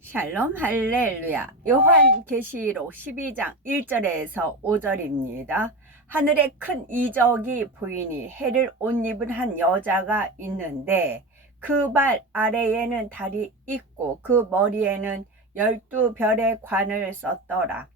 샬롬 할렐루야. 요한계시록 12장 1절에서 5절입니다. 하늘에 큰 이적이 보이니 해를 옷 입은 한 여자가 있는데 그 발 아래에는 달이 있고 그 머리에는 12별의 관을 썼더라.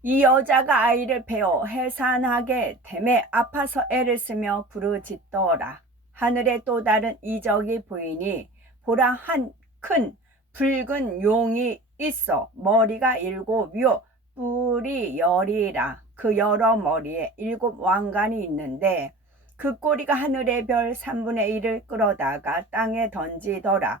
이 여자가 아이를 베어 해산하게 되매 아파서 애를 쓰며 부르짖더라. 하늘에 또 다른 이적이 보이니 보라, 한 큰 붉은 용이 있어 머리가 7이요 뿔이 10이라. 그 여러 머리에 7왕관이 있는데 그 꼬리가 하늘의 별 3분의 1을 끌어다가 땅에 던지더라.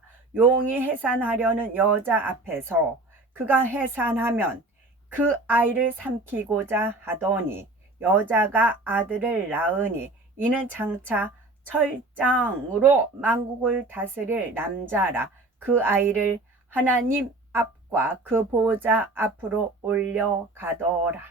용이 해산하려는 여자 앞에서 그가 해산하면 그 아이를 삼키고자 하더니 여자가 아들을 낳으니 이는 장차 철장으로 만국을 다스릴 남자라. 그 아이를 하나님 앞과 그 보호자 앞으로 올려가더라.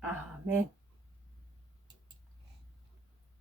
아멘.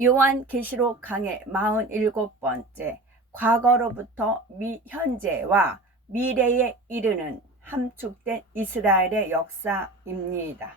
요한계시록 강의 47번째, 과거로부터 현재와 미래에 이르는 함축된 이스라엘의 역사입니다.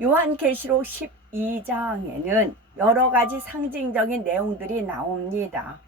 요한계시록 12장에는 여러 가지 상징적인 내용들이 나옵니다.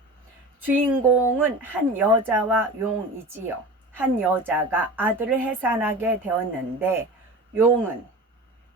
주인공은 한 여자와 용이지요. 한 여자가 아들을 해산하게 되었는데 용은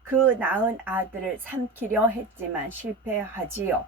그 낳은 아들을 삼키려 했지만 실패하지요.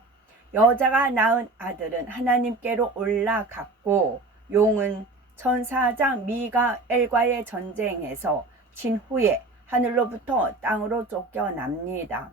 여자가 낳은 아들은 하나님께로 올라갔고 용은 천사장 미가엘과의 전쟁에서 진 후에 하늘로부터 땅으로 쫓겨납니다.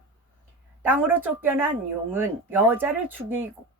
땅으로 쫓겨난 용은 여자를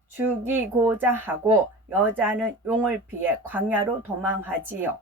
죽이고자 하고 여자는 용을 피해 광야로 도망하지요.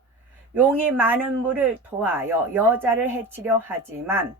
용이 많은 물을 토하여 여자를 해치려 하지만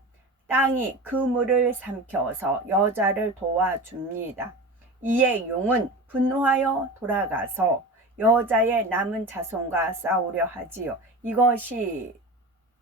땅이 그 물을 삼켜서 여자를 도와줍니다. 이에 용은 분노하여 돌아가서 여자의 남은 자손과 싸우려 하지요. 이것이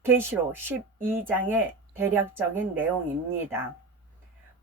계시록 12장의 대략적인 내용입니다.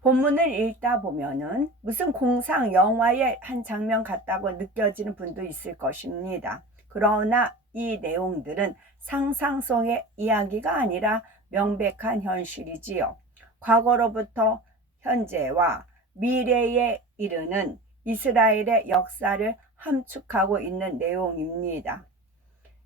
본문을 읽다 보면은 무슨 공상 영화의 한 장면 같다고 느껴지는 분도 있을 것입니다. 그러나 이 내용들은 상상 속의 이야기가 아니라 명백한 현실이지요. 과거로부터 현재와 미래에 이르는 이스라엘의 역사를 함축하고 있는 내용입니다.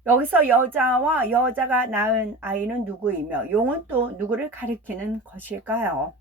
여기서 여자와 여자가 낳은 아이는 누구이며 용은 또 누구를 가리키는 것일까요?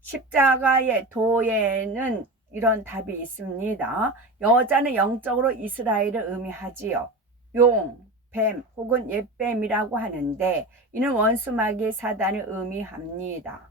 십자가의 도에는 이런 답이 있습니다. 여자는 영적으로 이스라엘을 의미하지요. 용, 뱀 혹은 옛뱀이라고 하는데 이는 원수마귀 사단을 의미합니다.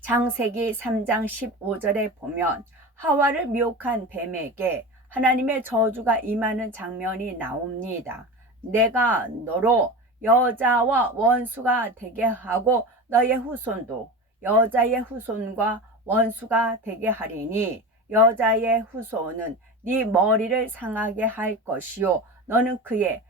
창세기 3장 15절에 보면 하와를 미혹한 뱀에게 하나님의 저주가 임하는 장면이 나옵니다. 내가 너로 여자와 원수가 되게 하고 너의 후손도 여자의 후손과 원수가 되게 하리니 여자의 후손은 네 머리를 상하게 할 것이요 너는 그의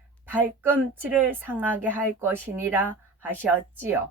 발꿈치를 상하게 할 것이니라 하셨지요.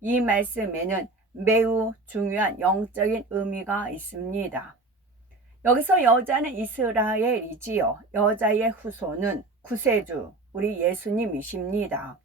이 말씀에는 매우 중요한 영적인 의미가 있습니다. 여기서 여자는 이스라엘이지요. 여자의 후손은 구세주 우리 예수님이십니다.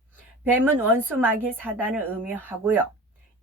뱀은 원수마귀 사단을 의미하고요.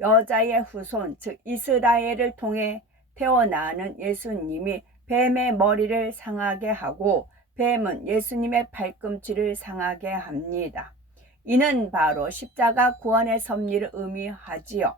여자의 후손 즉 이스라엘을 통해 태어나는 예수님이 뱀의 머리를 상하게 하고 뱀은 예수님의 발꿈치를 상하게 합니다. 이는 바로 십자가 구원의 섭리를 의미하지요.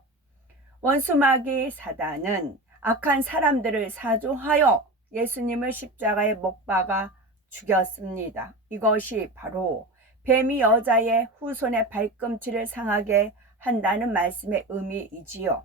원수마귀 사단은 악한 사람들을 사주하여 예수님을 십자가에 못 박아 죽였습니다. 이것이 바로 뱀이 여자의 후손의 발꿈치를 상하게 한다는 말씀의 의미이지요.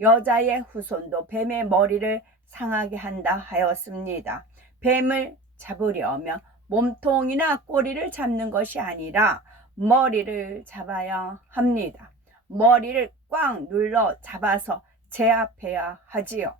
여자의 후손도 뱀의 머리를 상하게 한다 하였습니다. 뱀을 잡으려면 몸통이나 꼬리를 잡는 것이 아니라 머리를 잡아야 합니다. 머리를 꽉 눌러 잡아서 제압해야 하지요.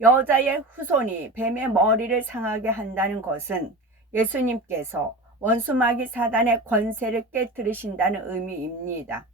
여자의 후손이 뱀의 머리를 상하게 한다는 것은 예수님께서 원수마귀 사단의 권세를 깨뜨리신다는 의미입니다.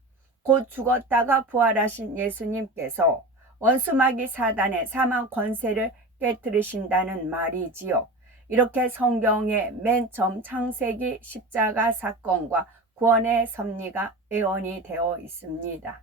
곧 죽었다가 부활하신 예수님께서 원수마귀 사단의 사망 권세를 깨뜨리신다는 말이지요. 이렇게 성경의 맨 처음 창세기 십자가 사건과 구원의 섭리가 애원이 되어 있습니다.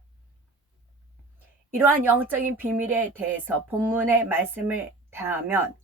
이러한 영적인 비밀에 대해서 본문의 말씀을 대하면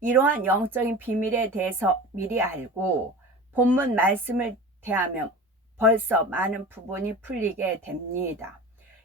이러한 영적인 비밀에 대해서 미리 알고 본문 말씀을 대하면 벌써 많은 부분이 풀리게 됩니다.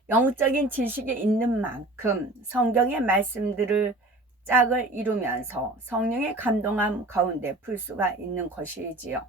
영적인 지식이 있는 만큼 성경의 말씀들을 짝을 이루면서 성령의 감동함 가운데 풀 수가 있는 것이지요.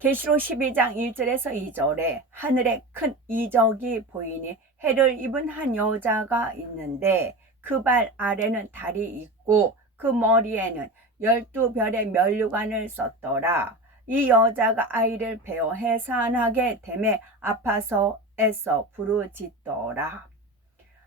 계시록 12장 1절에서 2절에 하늘에 큰 이적이 보이니 해를 입은 한 여자가 있는데 그 발 아래는 달이 있고 그 머리에는 12별의 면류관을 썼더라. 이 여자가 아이를 베어 해산하게 되매 아파서 애써 부르짖더라.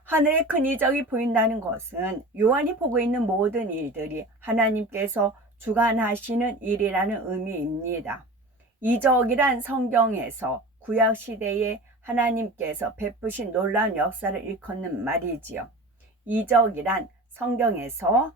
하늘에 큰 이적이 보인다는 것은 요한이 보고 있는 모든 일들이 하나님께서 주관하시는 일이라는 의미입니다. 이적이란 성경에서 구약시대에 하나님께서 베푸신 놀라운 역사를 일컫는 말이지요. 이적이란 성경에서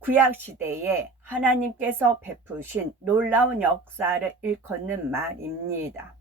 구약시대에 하나님께서 베푸신 놀라운 역사를 일컫는 말입니다.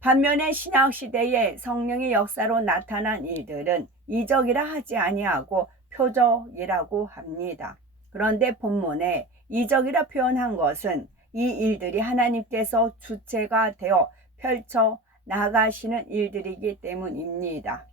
반면에 신약시대에 성령의 역사로 나타난 일들은 이적이라 하지 아니하고 표적이라고 합니다. 그런데 본문에 이적이라 표현한 것은 이 일들이 하나님께서 주체가 되어 펼쳐 나가시는 일들이기 때문입니다.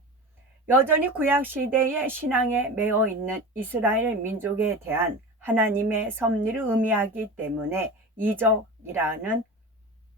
여전히 구약시대의 신앙에 매어 있는 이스라엘 민족에 대한 하나님의 섭리를 의미하기 때문에 이적이라는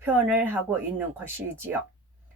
표현을 하고 있는 것이지요.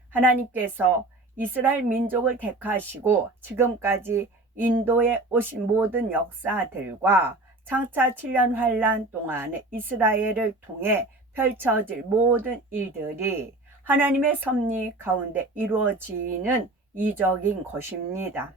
하나님께서 이스라엘 민족을 택하시고 지금까지 인도에 오신 모든 역사들과 장차 7년 환란 동안에 이스라엘을 통해 펼쳐질 모든 일들이 하나님의 섭리 가운데 이루어지는 이적인 것입니다.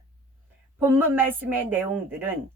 본문 말씀의 내용들은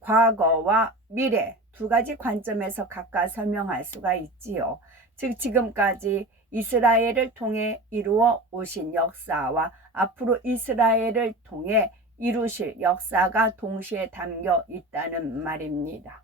과거와 미래 두 가지 관점에서 각각 설명할 수가 있지요. 즉 지금까지 이스라엘을 통해 이루어 오신 역사와 앞으로 이스라엘을 통해 이루실 역사가 동시에 담겨 있다는 말입니다.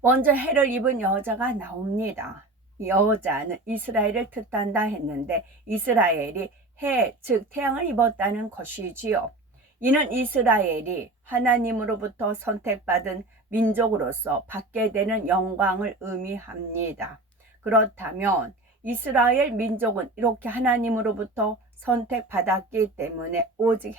먼저 해를 입은 여자가 나옵니다. 여자는 이스라엘을 뜻한다 했는데 이스라엘이 해, 즉 태양을 입었다는 것이지요. 이는 이스라엘이 하나님으로부터 선택받은 민족으로서 받게 되는 영광을 의미합니다. 그렇다면 이스라엘 민족은 이렇게 하나님으로부터 선택받았기 때문에 오직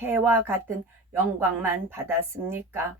해와 같은 영광만 받았습니까?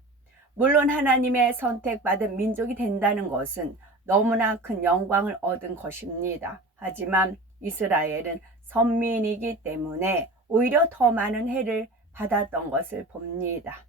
물론 하나님의 선택받은 민족이 된다는 것은 너무나 큰 영광을 얻은 것입니다. 하지만 이스라엘은 선민이기 때문에 오히려 더 많은 해를 받았던 것을 봅니다.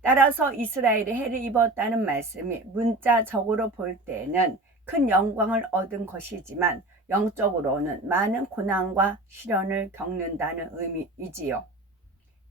따라서 이스라엘이 해를 입었다는 말씀이 문자적으로 볼 때는 큰 영광을 얻은 것이지만 영적으로는 많은 고난과 시련을 겪는다는 의미이지요.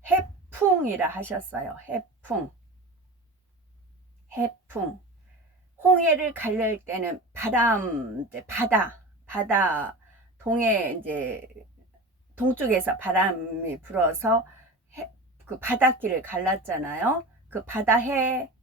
해풍이라 하셨어요. 해풍. 홍해를 갈릴 때는 바람, 바다 동해 이제 동쪽에서 바람이 불어서 그 바닷길을 갈랐잖아요. 그 바다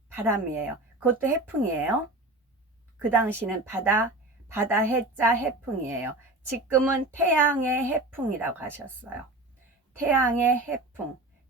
바람이에요. 그것도 해풍이에요. 그 당시는 바다 해자 해풍이에요. 지금은 태양의 해풍이라고 하셨어요. 태양의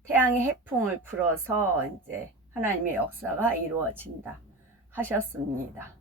해풍을 불어서 이제 하나님의 역사가 이루어진다 하셨습니다.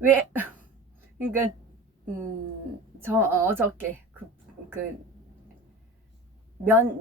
왜 그러니까 저 어저께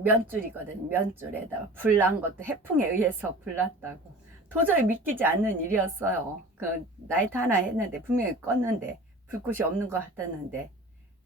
면줄이거든요. 면줄에다가 불난 것도 해풍에 의해서 불났다고. 도저히 믿기지 않는 일이었어요. 그 라이트 하나 했는데 분명히 껐는데 불꽃이 없는 것 같았는데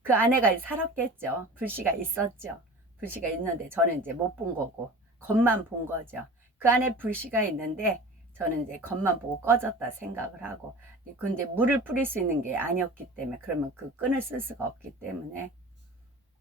그 아내가 살았겠죠. 불씨가 있었죠. 불씨가 있는데 저는 이제 못 본 거고 겉만 본 거죠. 그 안에 불씨가 있는데 저는 이제 겉만 보고 꺼졌다 생각을 하고, 근데 물을 뿌릴 수 있는 게 아니었기 때문에, 그러면 그 끈을 쓸 수가 없기 때문에,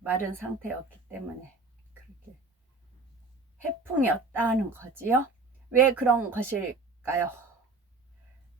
마른 상태였기 때문에 그렇게 해풍이었다는 거지요. 왜 그런 것일까요?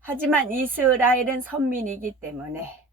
하지만 이스라엘은 선민이기 때문에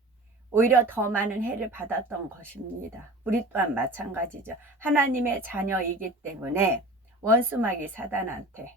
오히려 더 많은 해를 받았던 것입니다. 우리 또한 마찬가지죠. 하나님의 자녀이기 때문에 원수마귀 사단한테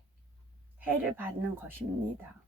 해를 받는 것입니다.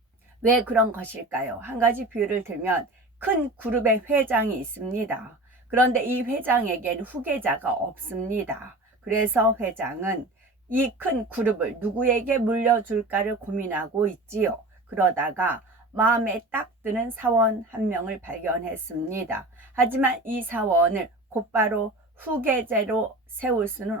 왜 그런 것일까요? 한 가지 비유를 들면 큰 그룹의 회장이 있습니다. 그런데 이 회장에게는 후계자가 없습니다. 그래서 회장은 이 큰 그룹을 누구에게 물려줄까를 고민하고 있지요. 그러다가 마음에 딱 드는 사원 한 명을 발견했습니다. 하지만 이 사원을 곧바로 후계자로 세울 수는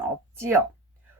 없지요.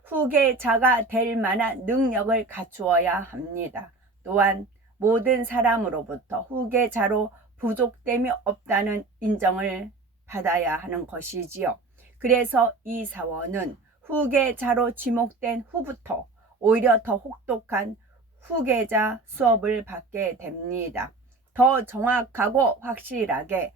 후계자가 될 만한 능력을 갖추어야 합니다. 또한 모든 사람으로부터 후계자로 부족됨이 없다는 인정을 받아야 하는 것이지요. 그래서 이 사원은 후계자로 지목된 후부터 오히려 더 혹독한 후계자 수업을 받게 됩니다. 더 정확하고 확실하게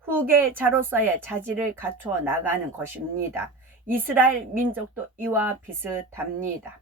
후계자로서의 자질을 갖추어 나가는 것입니다. 이스라엘 민족도 이와 비슷합니다.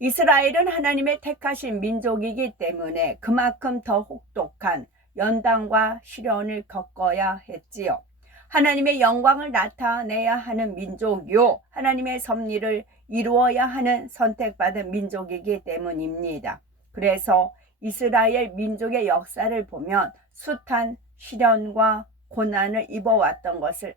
이스라엘은 하나님의 택하신 민족이기 때문에 그만큼 더 혹독한 연단과 시련을 겪어야 했지요. 하나님의 영광을 나타내야 하는 민족이요, 하나님의 섭리를 이루어야 하는 선택받은 민족이기 때문입니다. 그래서 이스라엘 민족의 역사를 보면 숱한 시련과 고난을 입어왔던 것을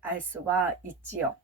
알 수가 있지요.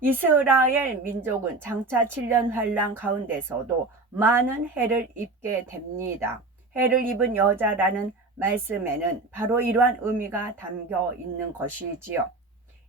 이스라엘 민족은 장차 7년 환란 가운데서도 많은 해를 입게 됩니다. 해를 입은 여자라는 말씀에는 바로 이러한 의미가 담겨 있는 것이지요.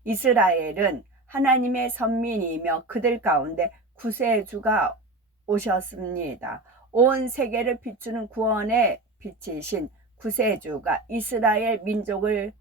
이스라엘은 하나님의 선민이며 그들 가운데 구세주가 오셨습니다. 온 세계를 비추는 구원의 빛이신 구세주가 이스라엘 민족을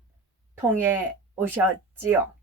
통해 오셨지요.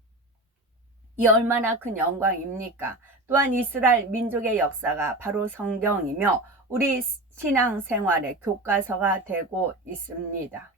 이 얼마나 큰 영광입니까? 또한 이스라엘 민족의 역사가 바로 성경이며 우리 신앙생활의 교과서가 되고 있습니다.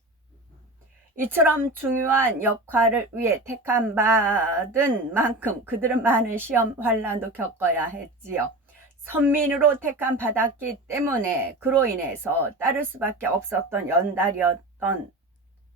이처럼 중요한 역할을 위해 택함 받은 만큼 그들은 많은 시험 환란도 겪어야 했지요. 선민으로 택함 받았기 때문에 그로 인해서 따를 수밖에 없었던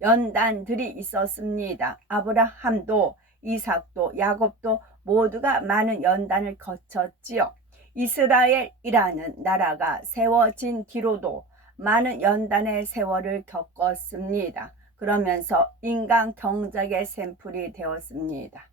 연단들이 있었습니다. 아브라함도 이삭도 야곱도 모두가 많은 연단을 거쳤지요. 이스라엘이라는 나라가 세워진 뒤로도 많은 연단의 세월을 겪었습니다. 그러면서 인간 경작의 샘플이 되었습니다.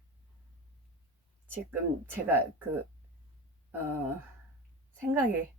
지금 제가 생각이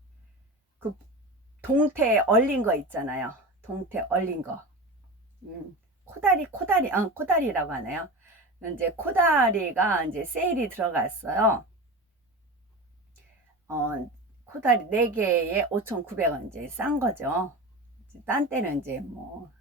동태에 얼린 거 있잖아요. 동태 얼린 거. 코다리라고 하네요. 이제 코다리가 이제 세일이 들어갔어요. 코다리 4개에 5,900원 이제 싼 거죠. 딴 때는 이제 뭐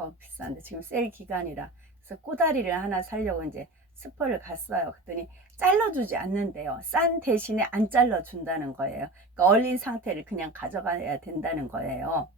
더 비싼데 지금 세일 기간이라 그래서 코다리를 하나 사려고 이제 슈퍼를 갔어요. 그랬더니 잘라주지 않는데요. 싼 대신에 안 잘라준다는 거예요. 그러니까 얼린 상태를 그냥 가져가야 된다는 거예요.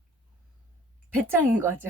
배짱인 거죠.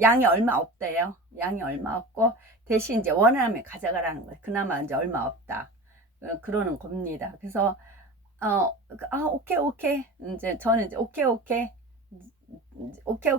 양이 얼마 없대요. 양이 얼마 없고 대신 이제 원하면 가져가라는 거예요. 그나마 이제 얼마 없다. 그러는 겁니다. 그래서 오케이. 이제 저는 이제 오케이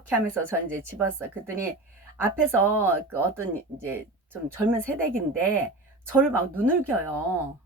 하면서 저는 이제 집었어요. 그랬더니 앞에서 그 어떤 이제 좀 젊은 새댁인데 저를 막 눈을겨요.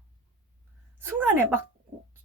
순간에 막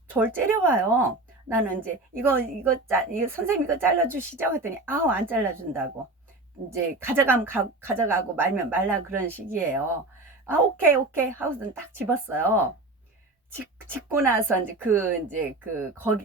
저를 째려봐요. 나는 이제 이거 선생님 이거 잘라주시죠? 했더니 안 잘라준다고. 이제 가져가고 말면 말라 그런 식이에요. 오케이 하고서 딱 집었어요. 짓고 나서 이제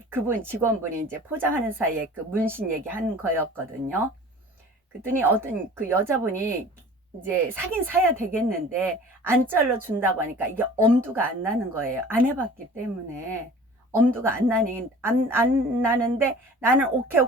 그분 직원분이 이제 포장하는 사이에 그 문신 얘기하는 거였거든요. 그랬더니 어떤 그 여자분이 이제 사긴 사야 되겠는데 안 잘라준다고 하니까 이게 엄두가 안 나는 거예요. 안 해봤기 때문에 엄두가 안 나는데 나는 오케이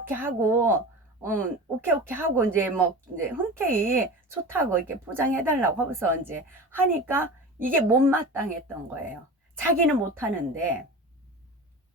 하고 이제 뭐 이제 흔쾌히 좋다고 이렇게 포장해달라고 하고서 이제 하니까 이게 못마땅했던 거예요. 자기는 못하는데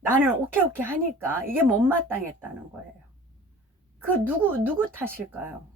나는 오케이 하니까 이게 못마땅했다는 거예요. 그 누구 탓일까요?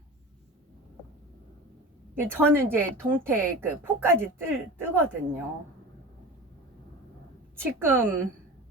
저는 이제 동태 그 포까지 뜨거든요. 지금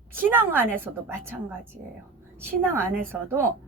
신앙 안에서도 마찬가지예요. 신앙 안에서도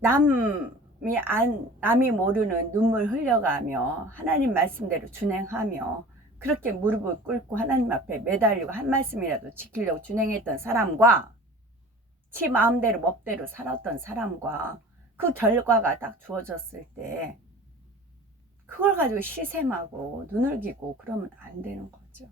남이 모르는 눈물 흘려가며 하나님 말씀대로 준행하며 그렇게 무릎을 꿇고 하나님 앞에 매달리고 한 말씀이라도 지키려고 준행했던 사람과 지 마음대로 멋대로 살았던 사람과 그 결과가 딱 주어졌을 때 그걸 가지고 시샘하고 눈을 기고 그러면 안 되는 거죠.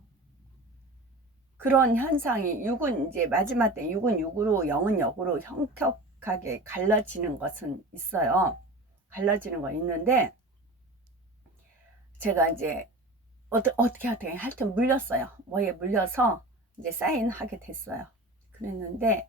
그런 현상이 육은 이제 마지막 때 육은 육으로 영은 영으로 형격하게 갈라지는 것은 있어요. 갈라지는 건 있는데 제가 이제 어떻게 하여튼 물렸어요. 뭐에 물려서 이제 사인하게 됐어요. 그랬는데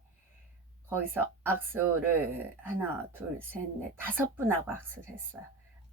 거기서 악수를 하나, 둘, 셋, 넷, 5분하고 악수를 했어요.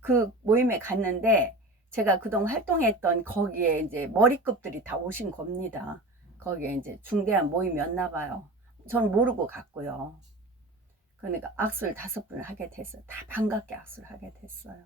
그 모임에 갔는데 제가 그동안 활동했던 거기에 이제 머리급들이 다 오신 겁니다. 거기에 이제 중대한 모임이었나 봐요. 저는 모르고 갔고요. 그러니까 악수를 5분을 하게 됐어요. 다 반갑게 악수를 하게 됐어요.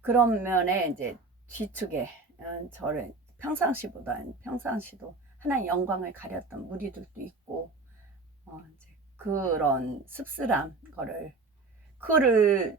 그런 면에 이제 뒤쪽에 저를 평상시도 하나의 영광을 가렸던 무리들도 있고 이제 그런 씁쓸한 그거를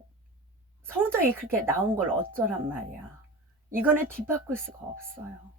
성적이 그렇게 나온 걸 어쩌란 말이야. 이거는 뒤바꿀 수가 없어요.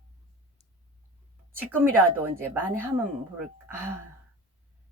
지금이라도 이제 만에 하면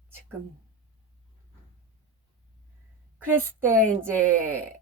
지금 그랬을 때 이제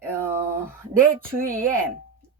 내 주위에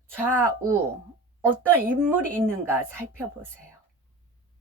좌우 어떤 인물이 있는가 살펴보세요.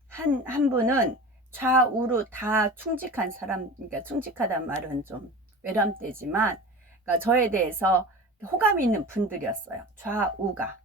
한 분은 좌우로 다 충직한 사람, 그러니까 충직하단 말은 좀 외람되지만, 그러니까 저에 대해서 호감이 있는 분들이었어요. 좌우가.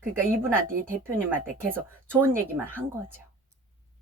그러니까 이분한테, 이 대표님한테 계속 좋은 얘기만 한 거죠.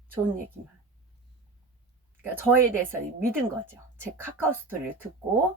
좋은 얘기만. 그러니까 저에 대해서 믿은 거죠. 제 카카오 스토리를 듣고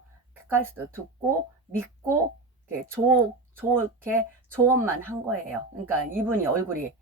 믿고 좋게 조언만 한 거예요. 그러니까 이분이 얼굴이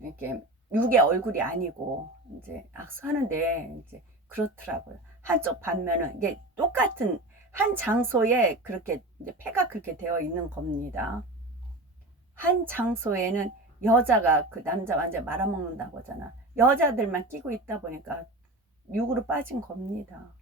이렇게 육의 얼굴이 아니고 이제 악수하는데 이제 그렇더라고요. 한쪽 반면은 이게 똑같은 한 장소에 그렇게 이제 폐가 그렇게 되어 있는 겁니다. 한 장소에는 여자가 그 남자 완전 말아먹는다고 하잖아. 여자들만 끼고 있다 보니까 육으로 빠진 겁니다.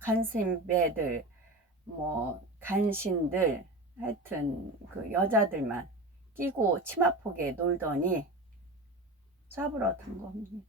간신배들, 간신들, 하여튼 그 여자들만 끼고 치마폭에 놀더니 잡으러 든 겁니다.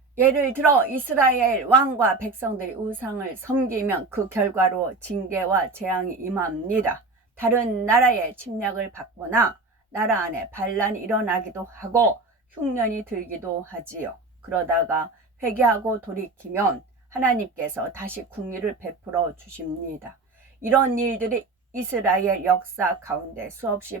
예를 들어 이스라엘 왕과 백성들이 우상을 섬기면 그 결과로 징계와 재앙이 임합니다. 다른 나라의 침략을 받거나 나라 안에 반란이 일어나기도 하고 흉년이 들기도 하지요. 그러다가 회개하고 돌이키면 하나님께서 다시 국리를 베풀어 주십니다. 이런 일들이 이스라엘 역사 가운데 수없이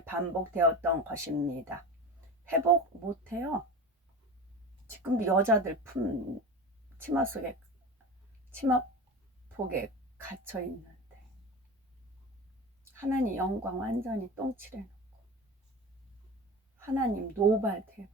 반복되었던 것입니다. 회복 못해요. 지금도 여자들 치마폭에 갇혀 있는데 하나님 영광 완전히 똥칠해놓고 하나님 노발 대발.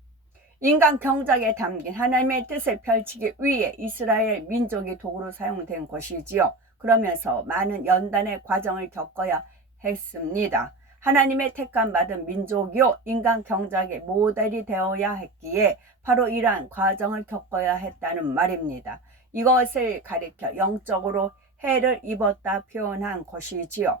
인간 경작에 담긴 하나님의 뜻을 펼치기 위해 이스라엘 민족이 도구로 사용된 것이지요. 그러면서 많은 연단의 과정을 겪어야 했습니다. 하나님의 택함 받은 민족이요 인간 경작의 모델이 되어야 했기에 바로 이러한 과정을 겪어야 했다는 말입니다. 이것을 가리켜 영적으로 해를 입었다 표현한 것이지요.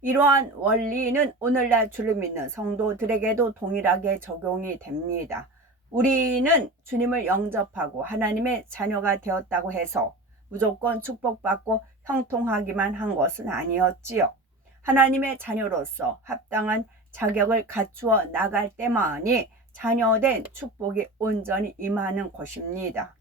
이러한 원리는 오늘날 주를 믿는 성도들에게도 동일하게 적용이 됩니다. 우리는 주님을 영접하고 하나님의 자녀가 되었다고 해서 무조건 축복받고 형통하기만 한 것은 아니었지요. 하나님의 자녀로서 합당한 자격을 갖추어 나갈 때만이 자녀된 축복이 온전히 임하는 것입니다.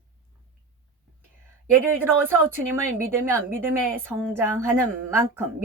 예를 들어서 주님을 믿으면 믿음이 성장하는 만큼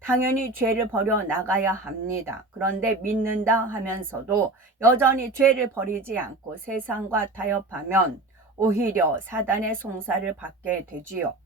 당연히 죄를 버려 나가야 합니다. 그런데 믿는다 하면서도 여전히 죄를 버리지 않고 세상과 타협하면 오히려 사단의 송사를 받게 되지요.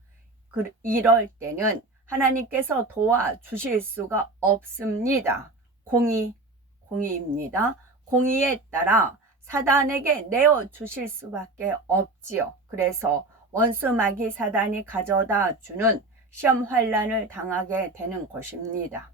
이럴 때는 하나님께서 도와주실 수가 없습니다. 공의입니다. 공의에 따라 사단에게 내어주실 수밖에 없지요. 그래서 원수 마귀 사단이 가져다 주는 시험 환난을 당하게 되는 것입니다.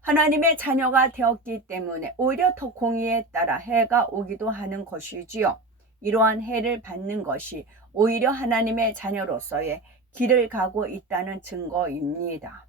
하나님의 자녀가 되었기 때문에 오히려 더 공의에 따라 해가 오기도 하는 것이지요. 이러한 해를 받는 것이 오히려 하나님의 자녀로서의 길을 가고 있다는 증거입니다.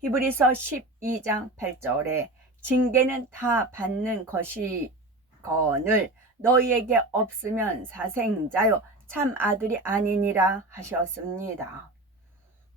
히브리서 12장 8절에 징계는 다 받는 것이거늘 너희에게 없으면 사생자요 참 아들이 아니니라 하셨습니다.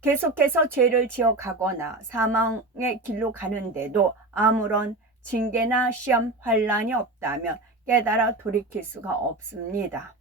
계속해서 죄를 지어 가거나 사망의 길로 가는데도 아무런 징계나 시험, 환란이 없다면 깨달아 돌이킬 수가 없습니다.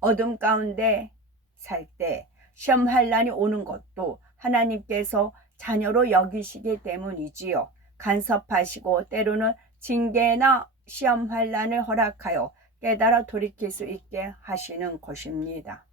어둠 가운데 살 때 시험, 환란이 오는 것도 하나님께서 자녀로 여기시기 때문이지요. 간섭하시고 때로는 징계나 시험, 환란을 허락하여 깨달아 돌이킬 수 있게 하시는 것입니다.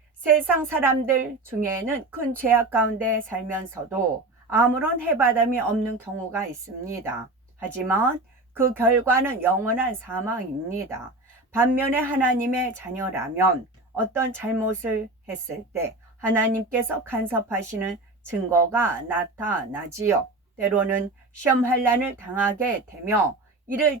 세상 사람들 중에는 큰 죄악 가운데 살면서도 아무런 해바람이 없는 경우가 있습니다. 하지만 그 결과는 영원한 사망입니다. 반면에 하나님의 자녀라면 어떤 잘못을 했을 때 하나님께서 간섭하시는 증거가 나타나지요. 때로는 시험 환란을 당하게 되며 이를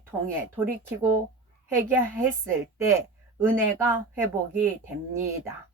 통해 돌이키고 회개했을 때 은혜가 회복이 됩니다.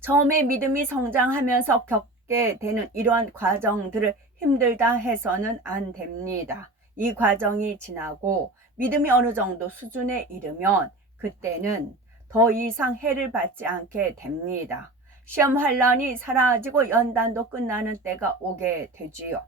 처음에 믿음이 성장하면서 겪게 되는 이러한 과정들을 힘들다 해서는 안 됩니다. 이 과정이 지나고 믿음이 어느 정도 수준에 이르면 그때는 더 이상 해를 받지 않게 됩니다. 시험 환란이 사라지고 연단도 끝나는 때가 오게 되지요.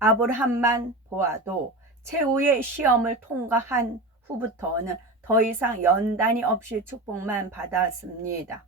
아브라함만 보아도 최후의 시험을 통과한 후부터는 더 이상 연단이 없이 축복만 받았습니다.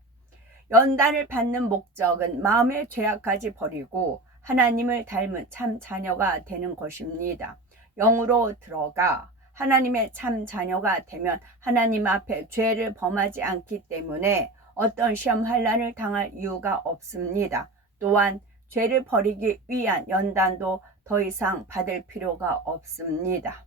연단을 받는 목적은 마음의 죄악까지 버리고 하나님을 닮은 참 자녀가 되는 것입니다. 영으로 들어가 하나님의 참 자녀가 되면 하나님 앞에 죄를 범하지 않기 때문에 어떤 시험 환란을 당할 이유가 없습니다. 또한 죄를 버리기 위한 연단도 더 이상 받을 필요가 없습니다.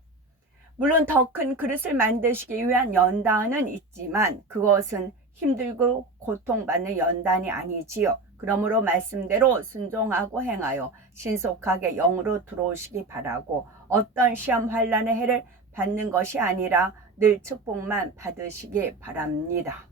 물론 더 큰 그릇을 만드시기 위한 연단은 있지만 그것은 힘들고 고통받는 연단이 아니지요. 그러므로 말씀대로 순종하고 행하여 신속하게 영으로 들어오시기 바라고 어떤 시험 환란의 해를 받는 것이 아니라 늘 축복만 받으시기 바랍니다.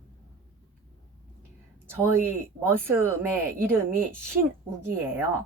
저희 머슴의 이름이 신욱이에요.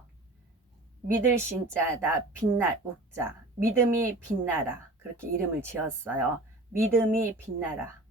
믿을 신자다 빛날 욱자, 믿음이 빛나라, 그렇게 이름을 지었어요. 믿음이 빛나라.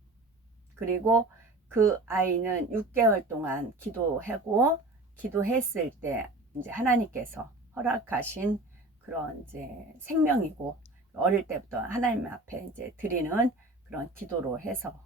그리고 그 아이는 6개월 동안 기도하고 기도했을 때 이제 하나님께서 허락하신 그런 이제 생명이고 어릴 때부터 하나님 앞에 이제 드리는 그런 기도로 해서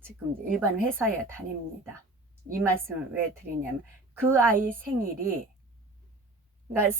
지금 이제 일반 회사에 다닙니다. 이 말씀을 왜 드리냐면 그 아이 생일이 그러니까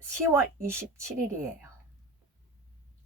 10월 27일이에요.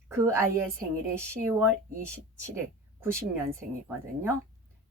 그 아이의 생일이 10월 27일, 90년생이거든요.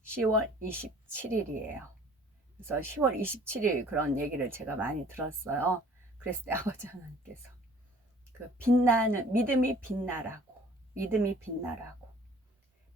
10월 27일이에요. 그래서 10월 27일 그런 얘기를 제가 많이 들었어요. 그랬을 때 아버지 하나님께서 그 빛나는 믿음이 빛나라고, 믿음이 빛나라고.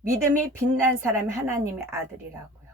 믿음이 빛난 사람이 하나님의 아들이라고요.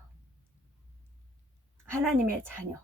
하나님의 자녀.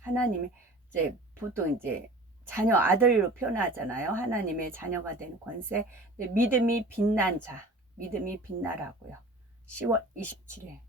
하나님의 이제 보통 이제 자녀 아들로 표현하잖아요. 하나님의 자녀가 되는 권세. 믿음이 빛난 자, 믿음이 빛나라고요. 10월 27일.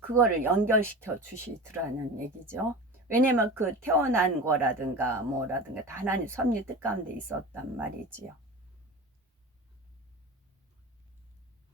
그거를 연결시켜 주시더라는 얘기죠. 왜냐면 그 태어난 거라든가 뭐라든가 다 하나님 섭리 뜻 가운데 있었단 말이지요.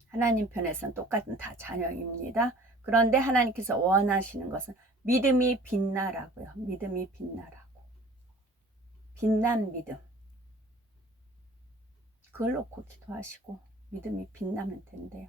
하나님 편에서는 똑같은 다 자녀입니다. 그런데 하나님께서 원하시는 것은 믿음이 빛나라고요. 믿음이 빛나라고. 빛난 믿음. 그걸 놓고 기도하시고 믿음이 빛나면 된대요.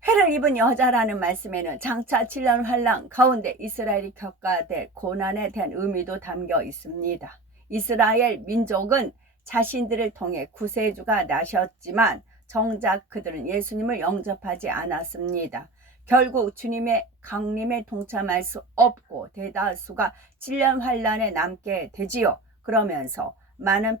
해를 입은 여자라는 말씀에는 장차 7년 환란 가운데 이스라엘이 겪어야 될 고난에 대한 의미도 담겨 있습니다. 이스라엘 민족은 자신들을 통해 구세주가 나셨지만 정작 그들은 예수님을 영접하지 않았습니다. 결국 주님의 강림에 동참할 수 없고 대다수가 7년 환란에 남게 되지요. 그러면서 많은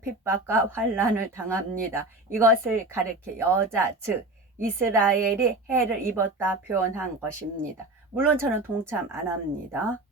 핍박과 환란을 당합니다. 이것을 가리켜 여자 즉 이스라엘이 해를 입었다 표현한 것입니다. 물론 저는 동참 안 합니다.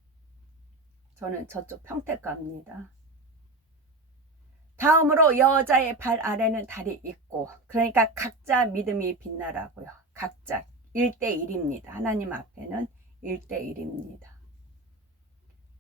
저는 저쪽 평택 갑니다. 다음으로 여자의 발 아래는 달이 있고, 그러니까 각자 믿음이 빛나라고요. 각자 1대1입니다. 하나님 앞에는 1대1입니다.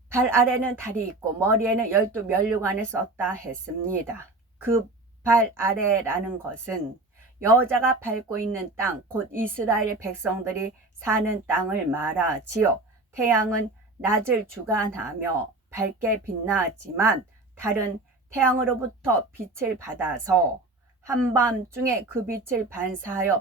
발 아래는 달이 있고 머리에는 12면류관을 썼다 했습니다. 그 발 아래라는 것은 여자가 밟고 있는 땅, 곧 이스라엘 백성들이 사는 땅을 말하지요. 태양은 낮을 주관하며 밝게 빛나지만 달은 태양으로부터 빛을 받아서 한밤중에 그 빛을 반사하여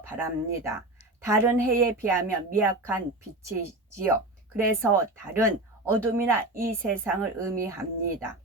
바랍니다. 달은 해에 비하면 미약한 빛이지요. 그래서 달은 어둠이나 이 세상을 의미합니다.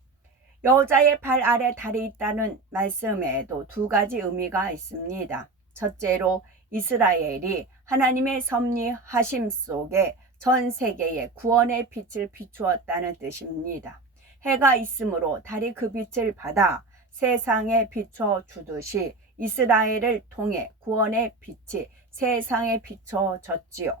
여자의 발 아래 달이 있다는 말씀에도 두 가지 의미가 있습니다. 첫째로 이스라엘이 하나님의 섭리하심 속에 전 세계에 구원의 빛을 비추었다는 뜻입니다. 해가 있으므로 달이 그 빛을 받아 세상에 비춰주듯이 이스라엘을 통해 구원의 빛이 세상에 비춰졌지요.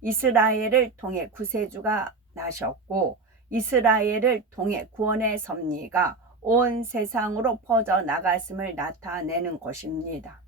이스라엘을 통해 구세주가 나셨고 이스라엘을 통해 구원의 섭리가 온 세상으로 퍼져나갔음을 나타내는 것입니다.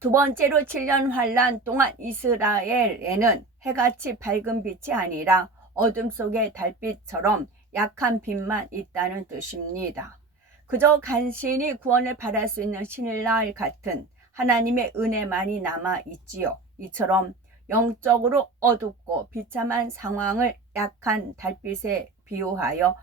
두 번째로 7년 환란 동안 이스라엘에는 해같이 밝은 빛이 아니라 어둠 속의 달빛처럼 약한 빛만 있다는 뜻입니다. 그저 간신히 구원을 받을 수 있는 신일날 같은 하나님의 은혜만이 남아있지요. 이처럼 영적으로 어둡고 비참한 상황을 약한 달빛에 비유하여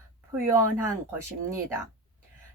표현한 것입니다.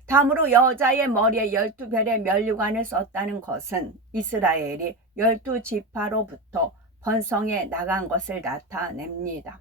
다음으로 여자의 머리에 12별의 면류관을 썼다는 것은 이스라엘이 12지파로부터 번성해 나간 것을 나타냅니다.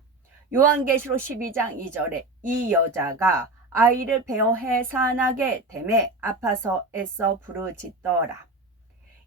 요한계시록 12장 2절에 이 여자가 아이를 베어 해산하게 되매 아파서 애써 부르짖더라.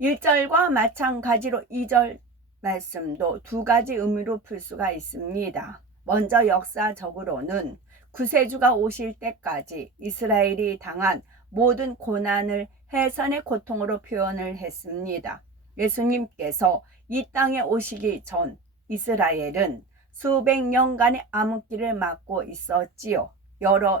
1절과 마찬가지로 2절 말씀도 두 가지 의미로 풀 수가 있습니다. 먼저 역사적으로는 구세주가 오실 때까지 이스라엘이 당한 모든 고난을 해산의 고통으로 표현을 했습니다. 예수님께서 이 땅에 오시기 전 이스라엘은 수백 년간의 암흑기를 맞고 있었지요. 여러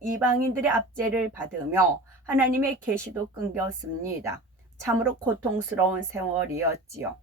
이방인들의 압제를 받으며 하나님의 계시도 끊겼습니다. 참으로 고통스러운 세월이었지요.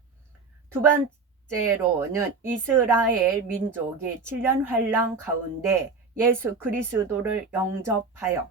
두 번째로는 이스라엘 민족이 7년 환란 가운데 예수 그리스도를 영접하여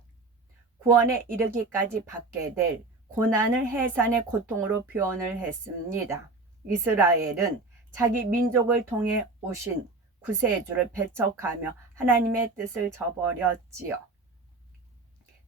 구원에 이르기까지 받게 될 고난을 해산의 고통으로 표현을 했습니다. 이스라엘은 자기 민족을 통해 오신 구세주를 배척하며 하나님의 뜻을 저버렸지요.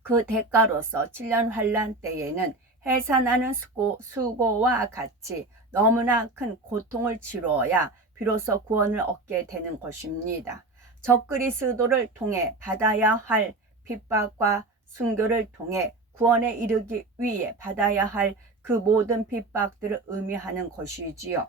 그 대가로서 7년 환란 때에는 해산하는 수고와 같이 너무나 큰 고통을 치루어야 비로소 구원을 얻게 되는 것입니다. 적그리스도를 통해 받아야 할 핍박과 순교를 통해 구원에 이르기 위해 받아야 할 그 모든 핍박들을 의미하는 것이지요.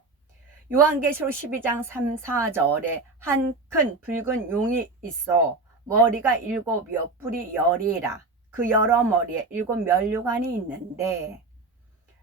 요한계시록 12장 3, 4절에 한 큰 붉은 용이 있어 머리가 7이요 뿔이 10이라. 그 여러 머리에 7면류관이 있는데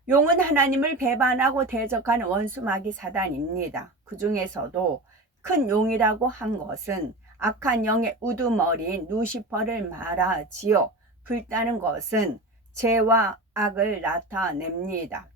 용은 하나님을 배반하고 대적하는 원수 마귀 사단입니다. 그 중에서도 큰 용이라고 한 것은 악한 영의 우두머리인 루시퍼를 말하지요. 불타는 것은 죄와 악을 나타냅니다.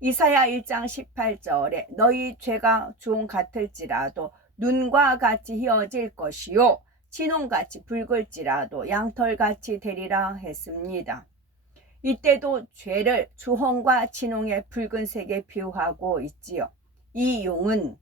이사야 1장 18절에 너희 죄가 종 같을지라도 눈과 같이 휘어질 것이요 진홍같이 붉을지라도 양털같이 되리라 했습니다. 이때도 죄를 주홍과 진홍의 붉은색에 비유하고 있지요. 이 용은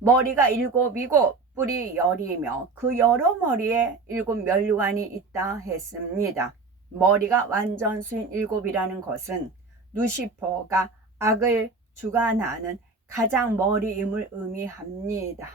머리가 7이고 뿔이 10이며 그 여러 머리에 7면류관이 있다 했습니다. 머리가 완전수인 7이라는 것은 루시퍼가 악을 주관하는 가장 머리임을 의미합니다.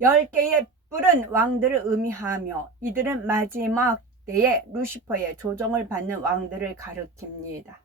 10개의 뿔은 왕들을 의미하며 이들은 마지막 때에 루시퍼의 조정을 받는 왕들을 가리킵니다.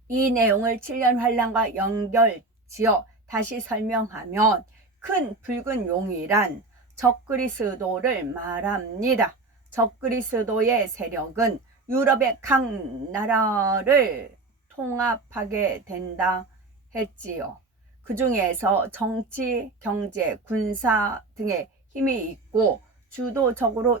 이 내용을 7년 환란과 연결지어 다시 설명하면 큰 붉은 용이란 적그리스도를 말합니다. 적그리스도의 세력은 유럽의 각 나라를 통합하게 된다 했지요. 그 중에서 정치, 경제, 군사 등의 힘이 있고 주도적으로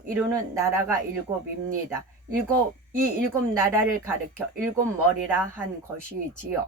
이루는 나라가 7입니다. 이 7나라를 가리켜 7머리라 한 것이지요.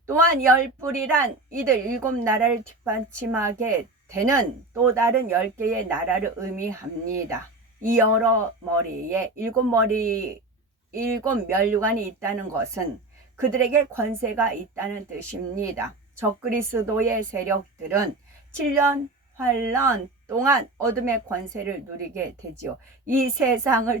또한 10뿔이란 이들 7나라를 뒷받침하게 되는 또 다른 10개의 나라를 의미합니다. 이 여러 머리에 7면류관이 있다는 것은 그들에게 권세가 있다는 뜻입니다. 적그리스도의 세력들은 7년 환란 동안 어둠의 권세를 누리게 되지요. 이 세상을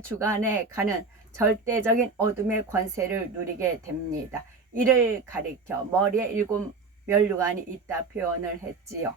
주관해 가는 절대적인 어둠의 권세를 누리게 됩니다. 이를 가리켜 머리에 7면류관이 있다 표현을 했지요.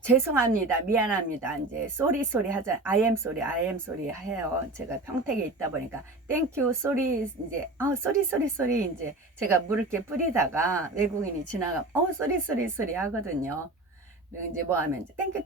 죄송합니다. 미안합니다. 이제 쏘리 하자. I am sorry 해요. 제가 평택에 있다 보니까 thank you, sorry 이제 쏘리 이제 제가 물을 이렇게 뿌리다가 외국인이 지나가면 쏘리 하거든요. 이제 뭐 하면 이제 thank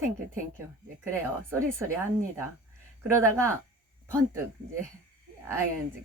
you 이제 그래요. 쏘리 합니다. 그러다가 번뜩 이제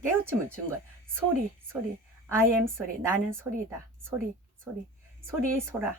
깨우침을 준 거예요. 소리 I am sorry 나는 소리다. 소리 소라.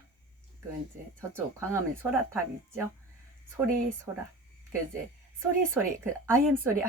이제 저쪽 광화문 소라탑 있죠. 소라. 이제 소리 I am sorry.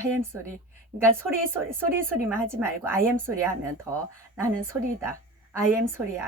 그러니까 소리만 하지 말고 I am sorry 하면 더 나는 소리다. I am sorry.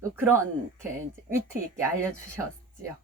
또 그렇게 이제 위트 있게 알려주셨지요.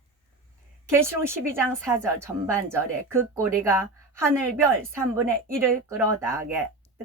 계시록 12장 4절 전반절에 그 꼬리가 하늘별 3분의 1을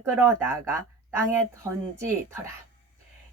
끌어다가 땅에 던지더라.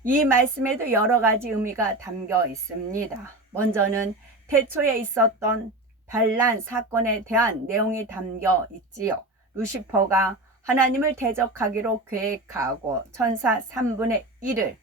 이 말씀에도 여러 가지 의미가 담겨 있습니다. 먼저는 태초에 있었던 반란 사건에 대한 내용이 담겨 있지요. 루시퍼가 하나님을 대적하기로 계획하고 천사 3분의 1을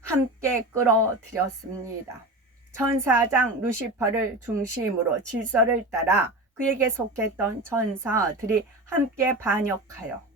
함께 끌어들였습니다. 천사장 루시퍼를 중심으로 질서를 따라 그에게 속했던 천사들이 함께 반역하여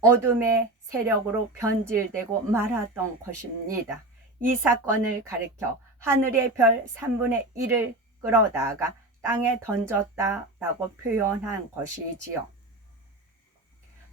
어둠의 세력으로 변질되고 말았던 것입니다. 이 사건을 가리켜 하늘의 별 3분의 1을 끌어다가 땅에 던졌다라고 표현한 것이지요.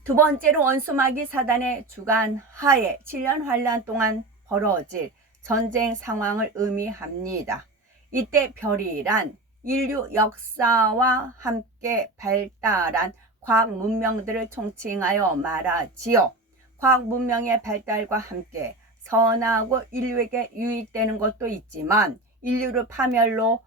두 번째로 원수마귀 사단의 주관 하에 7년 환란 동안 벌어질 전쟁 상황을 의미합니다. 이때 별이란 인류 역사와 함께 발달한 과학 문명들을 총칭하여 말하지요. 과학 문명의 발달과 함께 선하고 인류에게 유익되는 것도 있지만 인류를 파멸로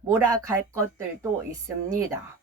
몰아갈 것들도 있습니다.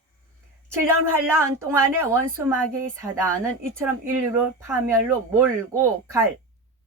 7년 환란 동안의 원수마귀 사단은 이처럼 인류를 파멸로 몰고 갈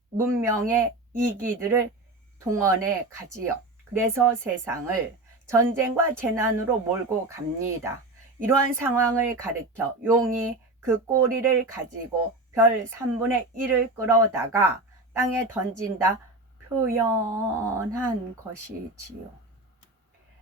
문명의 이기들을 동원해 가지요. 그래서 세상을 전쟁과 재난으로 몰고 갑니다. 이러한 상황을 가리켜 용이 그 꼬리를 가지고 별 3분의 1을 끌어다가 땅에 던진다 표현한 것이지요.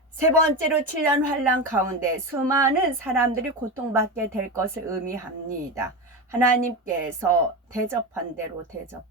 세 번째로 7년 환란 가운데 수많은 사람들이 고통받게 될 것을 의미합니다. 하나님께서 대접한 대로 대접.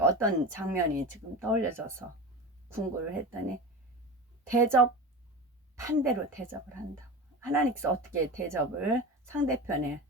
어떤 장면이 지금 떠올려져서 궁금을 했더니 대접한 대로 대접을 한다. 하나님께서 어떻게 대접을 상대편에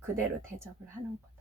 그대로 대접을 하는 거다.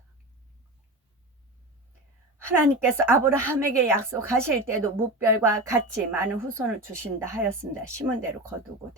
하나님께서 아브라함에게 약속하실 때도 무별과 같이 많은 후손을 주신다 하였습니다. 심은 대로 거두고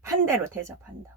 한 대로 대접한다고.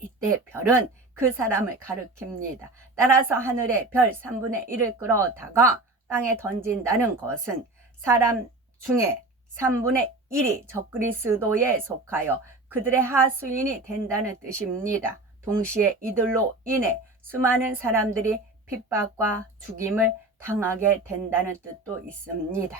이때 별은 그 사람을 가리킵니다. 따라서 하늘의 별 3분의 1을 끌어다가 땅에 던진다는 것은 사람 중에 3분의 1이 적그리스도에 속하여 그들의 하수인이 된다는 뜻입니다. 동시에 이들로 인해 수많은 사람들이 핍박과 죽임을 당하게 된다는 뜻도 있습니다.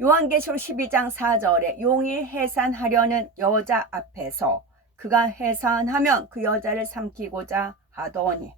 요한계시록 12장 4절에 용이 해산하려는 여자 앞에서 그가 해산하면 그 여자를 삼키고자 하더니,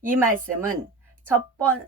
이 말씀은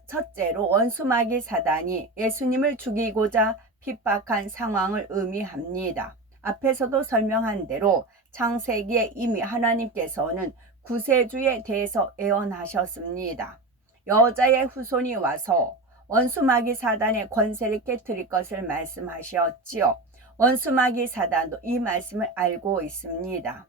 첫째로 원수마귀 사단이 예수님을 죽이고자 핍박한 상황을 의미합니다. 앞에서도 설명한 대로 창세기에 이미 하나님께서는 구세주에 대해서 예언하셨습니다. 여자의 후손이 와서 원수마귀 사단의 권세를 깨뜨릴 것을 말씀하셨지요. 원수마귀 사단도 이 말씀을 알고 있습니다.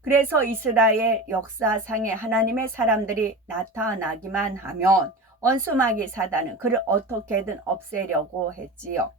그래서 이스라엘 역사상에 하나님의 사람들이 나타나기만 하면 원수마귀 사단은 그를 어떻게든 없애려고 했지요.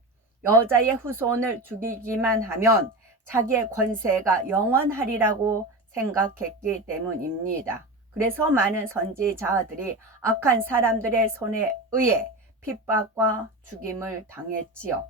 여자의 후손을 죽이기만 하면 자기의 권세가 영원하리라고 생각했기 때문입니다. 그래서 많은 선지자들이 악한 사람들의 손에 의해 핍박과 죽임을 당했지요.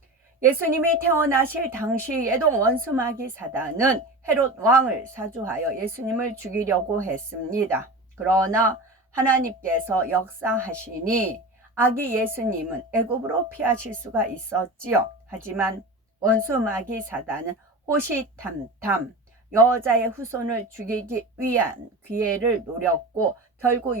예수님이 태어나실 당시에도 원수 마귀 사단은 헤롯 왕을 사주하여 예수님을 죽이려고 했습니다. 그러나 하나님께서 역사하시니 아기 예수님은 애굽으로 피하실 수가 있었지요. 하지만 원수 마귀 사단은 호시탐탐 여자의 후손을 죽이기 위한 기회를 노렸고 결국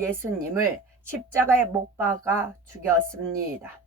예수님을 십자가에 못 박아 죽였습니다.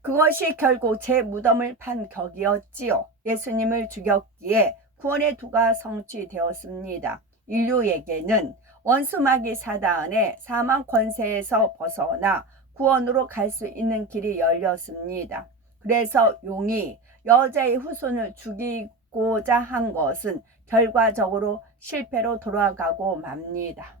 그것이 결국 제 무덤을 판 격이었지요. 예수님을 죽였기에 구원의 도가 성취되었습니다. 인류에게는 원수 마귀 사단의 사망 권세에서 벗어나 구원으로 갈 수 있는 길이 열렸습니다. 그래서 용이 여자의 후손을 죽이고자 한 것은 결과적으로 실패로 돌아가고 맙니다.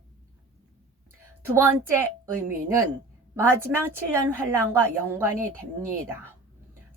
두 번째 의미는 마지막 7년 환란과 연관이 됩니다.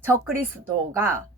적그리스도가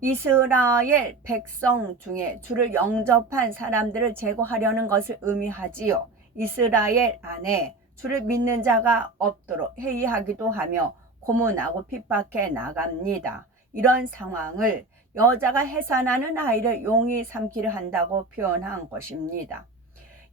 이스라엘 백성 중에 주를 영접한 사람들을 제거하려는 것을 의미하지요. 이스라엘 안에 주를 믿는 자가 없도록 회의하기도 하며 고문하고 핍박해 나갑니다. 이런 상황을 여자가 해산하는 아이를 용이 삼키려 한다고 표현한 것입니다.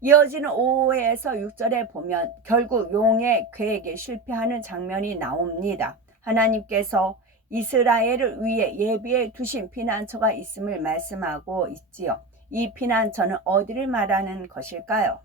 이어지는 5에서 6절에 보면 결국 용의 계획에 실패하는 장면이 나옵니다. 하나님께서 이스라엘을 위해 예비해 두신 피난처가 있음을 말씀하고 있지요. 이 피난처는 어디를 말하는 것일까요?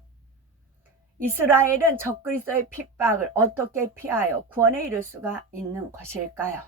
이스라엘은 적그리스도의 핍박을 어떻게 피하여 구원에 이를 수가 있는 것일까요?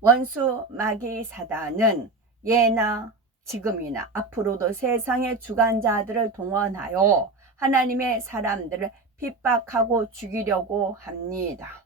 원수 마귀 사단은 예나 지금이나 앞으로도 세상의 주관자들을 동원하여 하나님의 사람들을 핍박하고 죽이려고 합니다.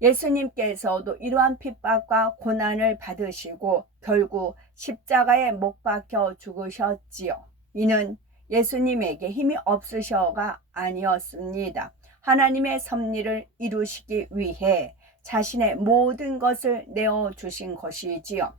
예수님께서도 이러한 핍박과 고난을 받으시고 결국 십자가에 못 박혀 죽으셨지요. 이는 예수님에게 힘이 없으셔가 아니었습니다. 하나님의 섭리를 이루시기 위해 자신의 모든 것을 내어주신 것이지요.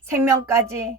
생명까지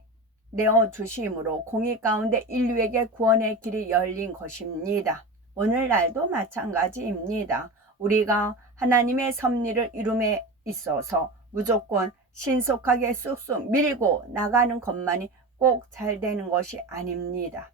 내어주심으로 공의 가운데 인류에게 구원의 길이 열린 것입니다. 오늘날도 마찬가지입니다. 우리가 하나님의 섭리를 이룸에 있어서 무조건 신속하게 쑥쑥 밀고 나가는 것만이 꼭 잘 되는 것이 아닙니다.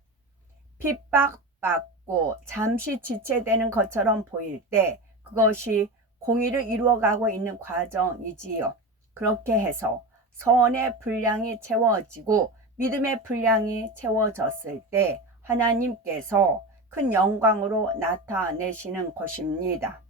핍박받고 잠시 지체되는 것처럼 보일 때 그것이 공의를 이루어가고 있는 과정이지요. 그렇게 해서 선의 분량이 채워지고 믿음의 분량이 채워졌을 때 하나님께서 큰 영광으로 나타내시는 것입니다.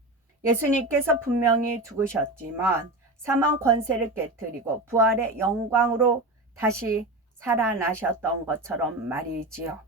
예수님께서 분명히 죽으셨지만 사망 권세를 깨뜨리고 부활의 영광으로 다시 살아나셨던 것처럼 말이지요.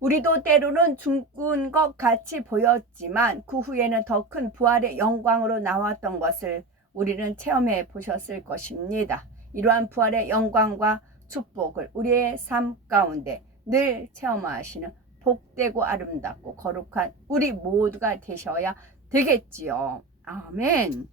우리도 때로는 죽은 것 같이 보였지만 그 후에는 더 큰 부활의 영광으로 나왔던 것을 우리는 체험해 보셨을 것입니다. 이러한 부활의 영광과 축복을 우리의 삶 가운데 늘 체험하시는 복되고 아름답고 거룩한 우리 모두가 되셔야 되겠지요. 아멘.